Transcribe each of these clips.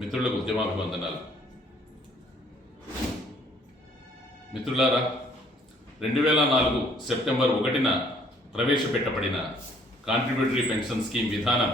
మిత్రులకు ఉద్యమాభివందనాలు. మిత్రులారా, 2004 September 1న ప్రవేశపెట్టబడిన contributory pension scheme విధానం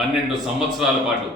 12 సంవత్సరాల పాటు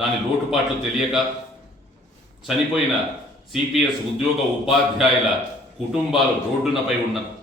దాని లోటుపాట్లు తెలియక చనిపోయిన సిపిఎస్ ఉద్యోగ ఉపాధ్యాయుల కుటుంబాలు రోడ్డునపై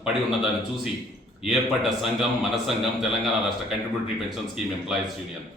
పడి ఉన్నదాన్ని చూసి ఏర్పడ్డ సంఘం మన సంఘం తెలంగాణ రాష్ట్ర contributory pension scheme employees union.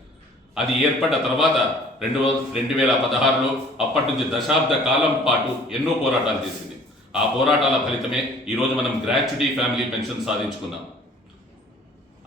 అది ఏర్పడ్డ తర్వాత 2016లో అప్పటి నుంచి దశాబ్ద కాలం పాటు ఎన్నో పోరాటాలు చేసింది. ఆ పోరాటాల ఫలితమే ఈరోజు మనం గ్రాట్యుటీ ఫ్యామిలీ పెన్షన్ సాధించుకున్నాం.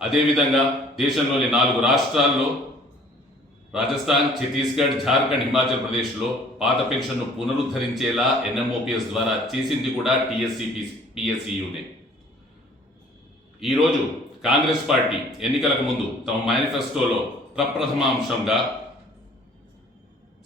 అదేవిధంగా దేశంలోని 4 రాష్ట్రాల్లో రాజస్థాన్, ఛత్తీస్గఢ్, జార్ఖండ్, హిమాచల్ ప్రదేశ్లో పాత పెన్షన్ను పునరుద్ధరించేలా ఎన్ఎంఓపిఎస్ ద్వారా చేసింది కూడా పిఎస్సియునే. ఈరోజు కాంగ్రెస్ పార్టీ ఎన్నికలకు ముందు తమ మేనిఫెస్టోలో ప్రప్రథమాంశంగా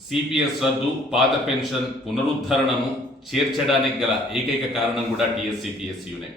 సిపిఎస్ రద్దు, పాత పెన్షన్ పునరుద్ధరణను చేర్చడానికి గల ఏకైక కారణం కూడా పిఎస్సియునే.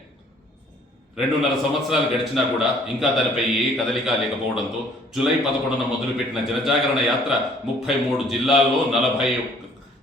2.5 సంవత్సరాలు గడిచినా కూడా ఇంకా దానిపై ఏ కదలిక లేకపోవడంతో జూలై 11న మొదలుపెట్టిన జనజాగరణ యాత్ర 33 జిల్లాల్లో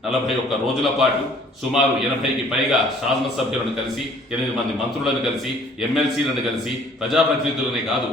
41 రోజుల పాటు సుమారు 80కి పైగా శాసనసభ్యులను కలిసి, 8 మంది మంత్రులను కలిసి, ఎమ్మెల్సీలను కలిసి, ప్రజాప్రతినిధులనే కాదు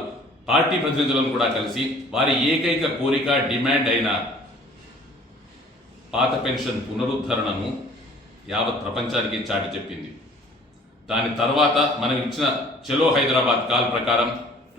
పార్టీ ప్రతినిధులను కూడా కలిసి వారి ఏకైక కోరిక, డిమాండ్ అయిన పాత పెన్షన్ పునరుద్ధరణను యావత్ ప్రపంచానికి చాటి చెప్పింది. దాని తర్వాత మనం ఇచ్చిన చలో హైదరాబాద్ కాల్ ప్రకారం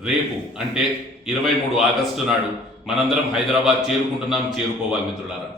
రేపు అంటే 23 ఆగస్టు నాడు మనందరం హైదరాబాద్ చేరుకోవాలి మిత్రులారా.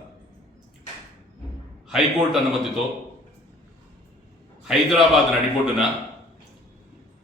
హైకోర్టు అనుమతితో హైదరాబాద్ నడిబొడ్డున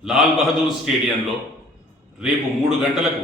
లాల్ బహదూర్ స్టేడియంలో రేపు 3 గంటలకు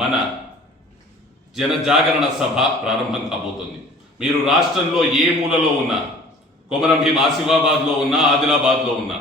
మన జనజాగరణ సభ ప్రారంభం కాబోతుంది. మీరు రాష్ట్రంలో ఏ మూలలో ఉన్నా, కొమరం భీం ఆసిఫాబాద్లో ఉన్నా, ఆదిలాబాద్లో ఉన్నా,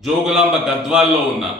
జోగులాంబ గద్వాల్లో ఉన్నా,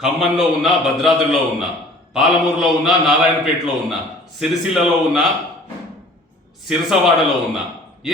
ఖమ్మంలో ఉన్నా, భద్రాద్రిలో ఉన్నా, పాలమూరులో ఉన్నా, నారాయణపేటలో ఉన్నా, సిరిసిల్లలో ఉన్నా, సిరసవాడలో ఉన్నా,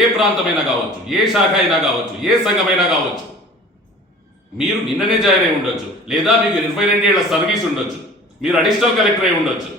ఏ ప్రాంతమైనా కావచ్చు, ఏ శాఖ అయినా కావచ్చు, ఏ సంఘమైనా కావచ్చు, మీరు నిన్ననే జాయిన్ అయి ఉండొచ్చు, లేదా మీకు 22 ఏళ్ల సర్వీస్ ఉండొచ్చు, మీరు అడిషనల్ కలెక్టర్ అయి ఉండొచ్చు,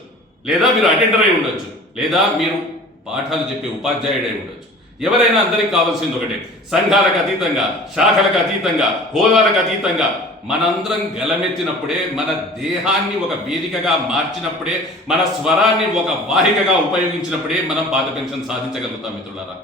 లేదా మీరు అటెండర్ అయి ఉండొచ్చు, లేదా మీరు పాఠాలు చెప్పే ఉపాధ్యాయుడై ఉండొచ్చు. ఎవరైనా అందరికి కావాల్సింది ఒకటే, సంఘాలకు అతీతంగా, శాఖలకు అతీతంగా, హోదాలకు అతీతంగా మనందరం గలమెత్తినప్పుడే, మన దేహాన్ని ఒక వేదికగా మార్చినప్పుడే, మన స్వరాన్ని ఒక వాహికగా ఉపయోగించినప్పుడే మనం పాత పెన్షన్ సాధించగలుగుతాం మిత్రులారా.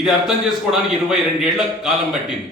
ఇది అర్థం చేసుకోవడానికి 22 ఏళ్ల కాలం పట్టింది.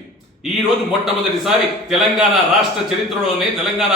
ఈ రోజు మొట్టమొదటిసారి తెలంగాణ రాష్ట్ర చరిత్రలోనే, తెలంగాణ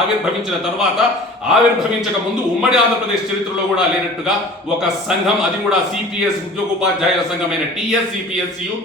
ఆవిర్భవించిన తర్వాత, ఆవిర్భవించక ముందు ఉమ్మడి ఆంధ్రప్రదేశ్ చరిత్రలో కూడా లేనట్టుగా ఒక సంఘం, అది కూడా సిపిఎస్ ఉద్యోగోపాధ్యాయుల సంఘమైన టిఎస్సిపిఎస్యు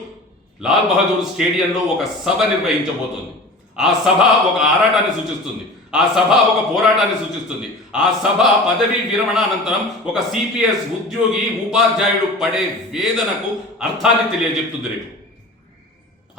లాల్ బహదూర్ స్టేడియంలో ఒక సభ నిర్వహించబోతోంది. ఆ సభ ఒక ఆరాటాన్ని సూచిస్తుంది, ఆ సభ ఒక పోరాటాన్ని సూచిస్తుంది. ఆ సభ పదవీ విరమణ అనంతరం ఒక సిపిఎస్ ఉద్యోగి, ఉపాధ్యాయుడు పడే వేదనకు అర్థాన్ని తెలియజెప్తుంది రేపు.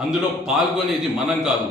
అందులో పాల్గొనేది మనం కాదు,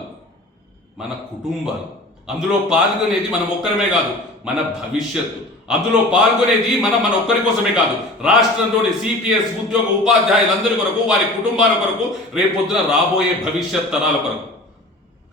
మన కుటుంబాలు. అందులో పాల్గొనేది మనం ఒక్కరమే కాదు, మన భవిష్యత్తు. అందులో పాల్గొనేది మన ఒక్కరి కోసమే కాదు, రాష్ట్రంలోని సిపిఎస్ ఉద్యోగ ఉపాధ్యాయులందరి కొరకు, వారి కుటుంబాల కొరకు, రేపొద్దున రాబోయే భవిష్యత్ తరాల కొరకు.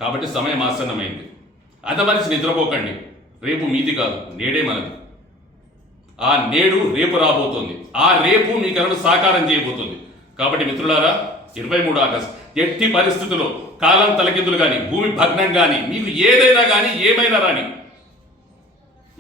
కాబట్టి సమయం ఆసన్నమైంది. అదమరిచి నిద్రపోకండి. రేపు మీది కాదు, నేడే మనది. ఆ నేడు రేపు రాబోతోంది. ఆ రేపు మీ కలను సాకారం చేయబోతుంది. కాబట్టి మిత్రులారా, 23 ఆగస్టు ఎట్టి పరిస్థితుల్లో కాలం తలకిందులు కానీ, భూమి భగ్నం కానీ, మీకు ఏదైనా కానీ, ఏమైనా రాని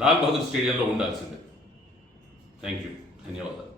లాల్ బహదూర్ స్టేడియంలో ఉండాల్సిందే. Thank you. ధన్యవాదాలు.